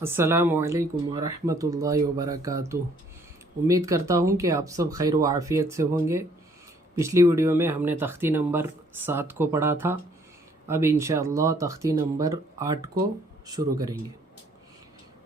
अस्सलामुअलैकुम वरहमतुल्लाहि वबरकातुह। उम्मीद करता हूँ कि आप सब खैर व आफ़ियत से होंगे। पिछली वीडियो में हमने तख्ती नंबर 7 को पढ़ा था। अब इंशाअल्लाह तख्ती नंबर 8 को शुरू करेंगे।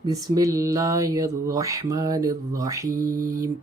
बिस्मिल्लाहिर्रहमानिर्रहीम।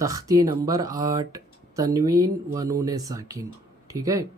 तख्ती नंबर 8, तनवीन व नून साकिन। ठीक है,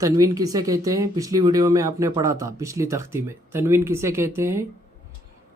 तनवीन किसे कहते हैं? पिछली वीडियो में आपने पढ़ा था, पिछली तख्ती में तनवीन किसे कहते हैं?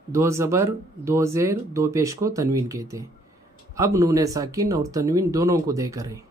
दो ज़बर, दो ज़ेर, दो पेश को तनवीन कहते हैं। अब नून साकिन और तनवीन दोनों को देकर है।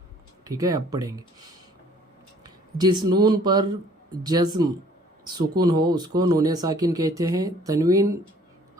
ठीक है, अब पढ़ेंगे। जिस नून पर जज़्म सुकून हो उसको नून साकिन कहते हैं। तनवीन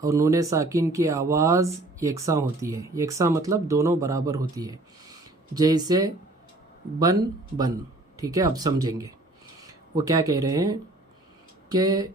और नून साकिन की आवाज़ यकसा होती है। यकसा मतलब दोनों बराबर होती है, जैसे बन बन। ठीक है, अब समझेंगे वो क्या कह रहे हैं कि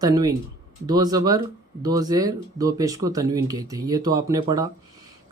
तनवीन दो ज़बर, दो ज़ेर, दो पेश को तनवीन कहते हैं। ये तो आपने पढ़ा।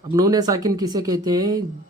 अब नून साकिन किसे कहते हैं?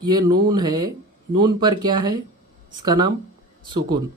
ये नून है, नून पर क्या है? इसका नाम सुकून।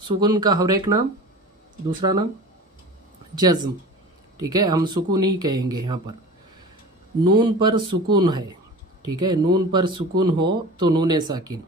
सुकून का हर एक नाम, दूसरा नाम जज़्म। ठीक है, हम सुकून ही कहेंगे यहाँ पर। नून पर सुकून है। ठीक है, नून पर सुकून हो तो नून साकिन।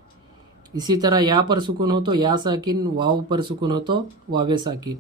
इसी तरह या पर सुकून हो तो या साकिन, वाव पर सुकून हो तो वावे साकिन।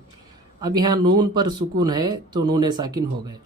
अब यहाँ नून पर सुकून है तो नून साकिन हो गए।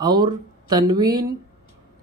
और तनवीन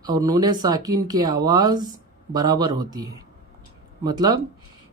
और नून साकिन की आवाज़ बराबर होती है। मतलब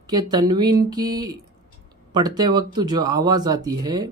कि तनवीन की पढ़ते वक्त जो आवाज़ आती है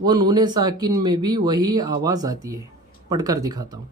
वो नून साकिन में भी वही आवाज़ आती है। पढ़कर दिखाता हूँ।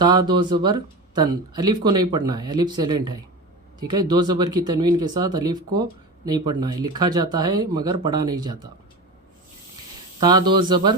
ता दो ज़बर तन, अलिफ को नहीं पढ़ना है, अलिफ साइलेंट है। ठीक है, दो ज़बर की तनवीन के साथ अलिफ को नहीं पढ़ना है। लिखा जाता है मगर पढ़ा नहीं जाता। ता दो ज़बर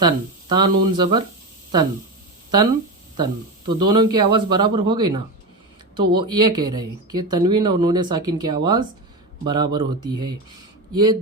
तन, ता नून ज़बर तन, तन तन, तो दोनों की आवाज़ बराबर हो गई ना। तो वो ये कह रहे हैं कि तनवीन और नून साकिन की आवाज़ बराबर होती है। ये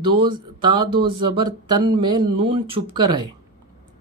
ता दो ज़बर तन में नून छुप कर है।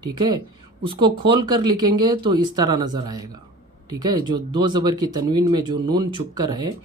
ठीक है, उसको खोल कर लिखेंगे तो इस तरह नज़र आएगा। ठीक है, जो दो ज़बर की तनवीन में जो नून छुप कर है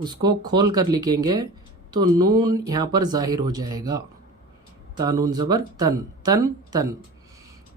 उसको खोल कर लिखेंगे तो नून यहाँ पर ज़ाहिर हो जाएगा। ता नून ज़बर तन, तन तन।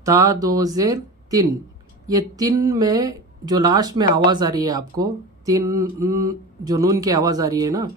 ता दो ज़ेर तिन, ये तिन में जो लास्ट में आवाज़ आ रही है आपको, तिन जो नून की आवाज़ आ रही है ना,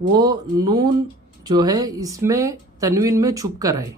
वो नून जो है इसमें तनवीन में छुप कर है।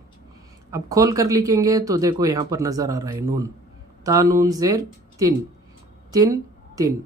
अब खोल कर लिखेंगे तो देखो यहाँ पर नज़र आ रहा है नून। ता नून ज़ेर तिन, तिन तिन।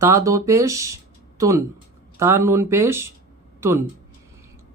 ता दो पेश तुन, ता नून पेश तुन,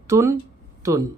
तुन तुन।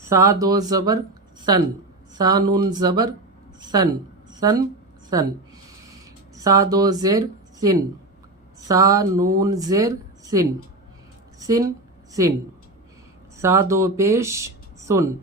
सा दो ज़बर सन, सा नून ज़बर सन, सन सन। सा दो ज़ेर सिन, सा नून ज़ेर सिन, सिन सिन। सा दो पेश सुन,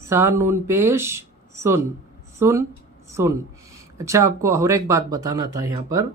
सा नून पेश सुन, सुन सुन। अच्छा, आपको और एक बात बताना था यहाँ पर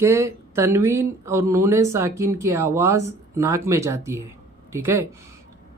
कि तनवीन और नून साकिन की आवाज़ नाक में जाती है। ठीक है,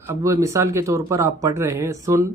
अब मिसाल के तौर पर आप पढ़ रहे हैं सुन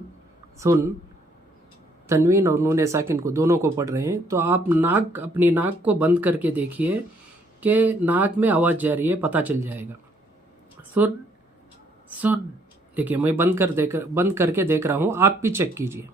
सुन, तनवीन और नून साकिन को दोनों को पढ़ रहे हैं, तो आप अपनी नाक को बंद करके देखिए कि नाक में आवाज़ जा रही है, पता चल जाएगा। सुन सुन, देखिए मैं बंद करके देख रहा हूँ, आप भी चेक कीजिए।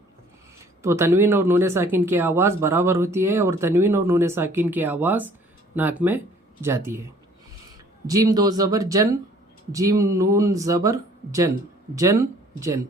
तो तनवीन और नून साकिन की आवाज़ बराबर होती है और तनवीन और नून साकिन की आवाज़ नाक में जाती है। जीम दो ज़बर जन, जीम नून ज़बर जन, जन जन।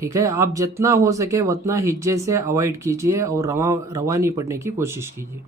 ठीक है, आप जितना हो सके उतना हिज्जे से अवॉइड कीजिए और रवानी पढ़ने की कोशिश कीजिए।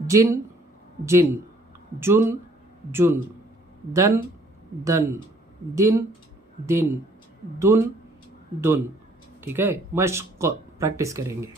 जिन जिन, जुन जुन, दन दन, दिन दिन, दुन दुन। ठीक है, मश्क प्रैक्टिस करेंगे।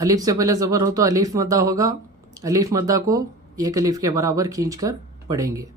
अलिफ से पहले ज़बर हो तो अलिफ मद्दा होगा। अलिफ मद्दा को एक अलिफ के बराबर खींचकर पढ़ेंगे।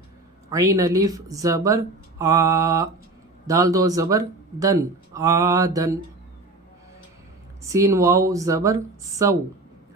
आइन अलिफ ज़बर आ, दाल दो ज़बर दन, आदन। सीन वाव ज़बर सौ,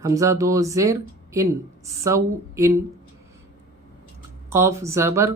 हमज़ा दो ज़ेर इन, सौ इन। क़ाफ ज़बर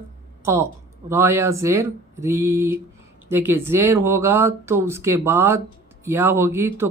क़ा, राया ज़ेर री। देखिए ज़ेर होगा तो उसके बाद या होगी तो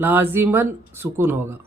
लाजिमन सुकून होगा।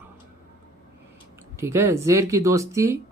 ठीक है, ज़ेर की दोस्ती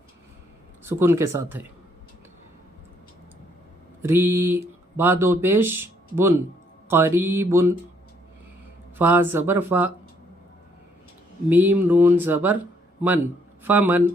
सुकून के साथ है। री बा दो पेश बुन करीबुन, फा ज़बर फा, मीम नून ज़बर मन फमन।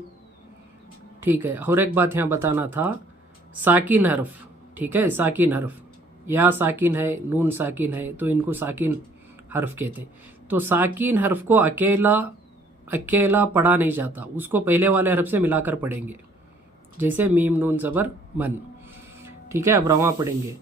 ठीक है, और एक बात यहाँ बताना था, साकिन हर्फ, ठीक है, साकिन हर्फ, या साकिन है नून साकिन है तो इनको साकिन हर्फ कहते हैं। तो साकिन हर्फ को अकेला अकेला पढ़ा नहीं जाता, उसको पहले वाले हर्फ से मिलाकर पढ़ेंगे, जैसे मीम नून ज़बर मन। ठीक है, अब रवा पढ़ेंगे।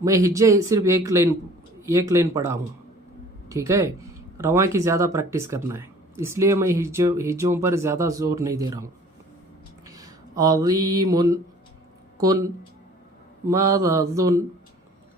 मैं हिज्जे सिर्फ एक लाइन पढ़ा हूँ, ठीक है, रवा की ज़्यादा प्रैक्टिस करना है, इसलिए मैं हिज्जों पर ज़्यादा जोर नहीं दे रहा हूँ। अज़ीमुन कुन मरज़ुन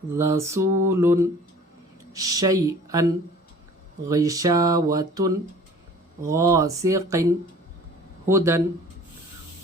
रसूलुन शैअन ग़िशावतुन गासिक़िन हुदन।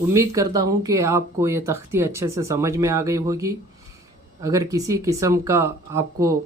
उम्मीद करता हूँ कि आपको ये तख्ती अच्छे से समझ में आ गई होगी। अगर किसी किस्म का आपको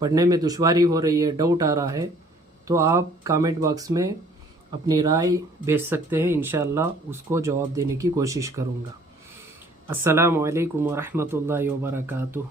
पढ़ने में दुश्वारी हो रही है, डाउट आ रहा है, तो आप कमेंट बॉक्स में अपनी राय भेज सकते हैं, इंशाअल्लाह उसको जवाब देने की कोशिश करूँगा। अस्सलामु अलैकुम व रहमतुल्लाहि व बरकातुहू।